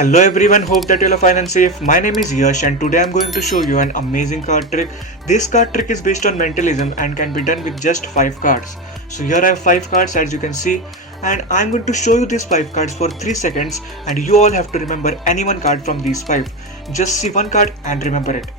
Hello everyone, hope that you all are fine and safe. My name is Yash and today I'm going to show you an amazing card trick. This card trick is based on mentalism and can be done with just 5 cards. So here I have 5 cards as you can see, and I'm going to show you these 5 cards for 3 seconds and you all have to remember any one card from these 5. Just see one card and remember it.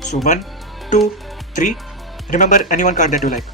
So 1, 2, 3. Remember any one card that you like.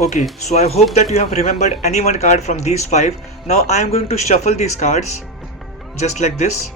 Okay, so I hope that you have remembered any one card from these 5. Now I am going to shuffle these cards just like this,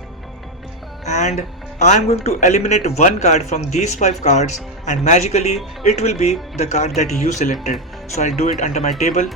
and I am going to eliminate one card from these 5 cards, and magically it will be the card that you selected. So I'll do it under my table,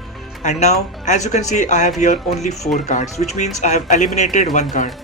and now as you can see I have here only 4 cards, which means I have eliminated one card,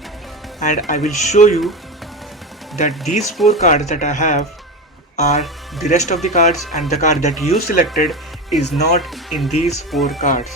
and I will show you that these 4 cards that I have are the rest of the cards, and the card that you selected is not in these 4 cards.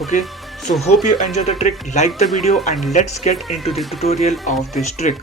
Okay, so hope you enjoy the trick, like the video, and let's get into the tutorial of this trick.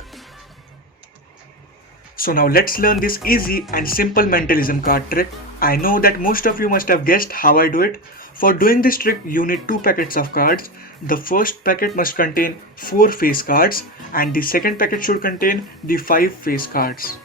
So now let's learn this easy and simple mentalism card trick. I know that most of you must have guessed how I do it. For doing this trick you need 2 packets of cards. The first packet must contain 4 face cards and the second packet should contain the 5 face cards.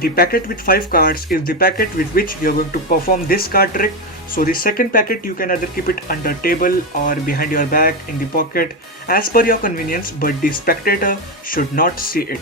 The packet with 5 cards is the packet with which we are going to perform this card trick. So the second packet you can either keep it under table or behind your back in the pocket as per your convenience, but the spectator should not see it.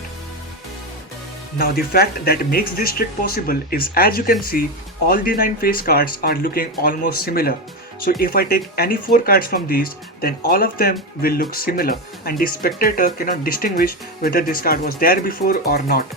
Now the fact that makes this trick possible is, as you can see, all the 9 face cards are looking almost similar. So if I take any 4 cards from these, then all of them will look similar and the spectator cannot distinguish whether this card was there before or not.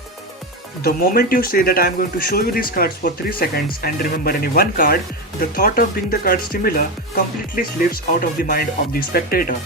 The moment you say that I am going to show you these cards for 3 seconds and remember any one card, the thought of being the cards similar completely slips out of the mind of the spectator.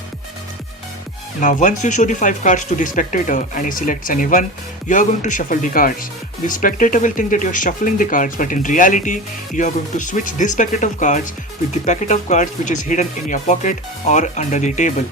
Now once you show the 5 cards to the spectator and he selects any one, you are going to shuffle the cards. The spectator will think that you are shuffling the cards, but in reality you are going to switch this packet of cards with the packet of cards which is hidden in your pocket or under the table.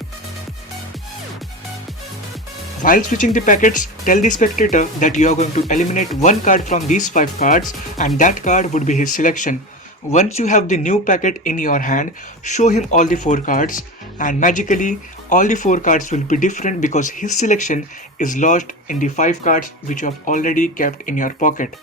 While switching the packets, tell the spectator that you are going to eliminate one card from these 5 cards and that card would be his selection. Once you have the new packet in your hand, show him all the 4 cards and magically all the 4 cards will be different because his selection is lodged in the 5 cards which you have already kept in your pocket.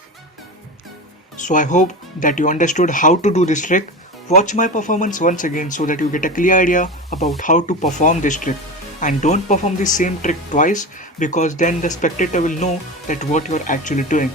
So I hope that you understood how to do this trick. Watch my performance once again so that you get a clear idea about how to perform this trick. And don't perform the same trick twice, because then the spectator will know that what you are actually doing.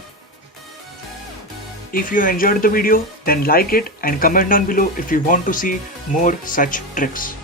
If you enjoyed the video, then like it and comment down below if you want to see more such tricks.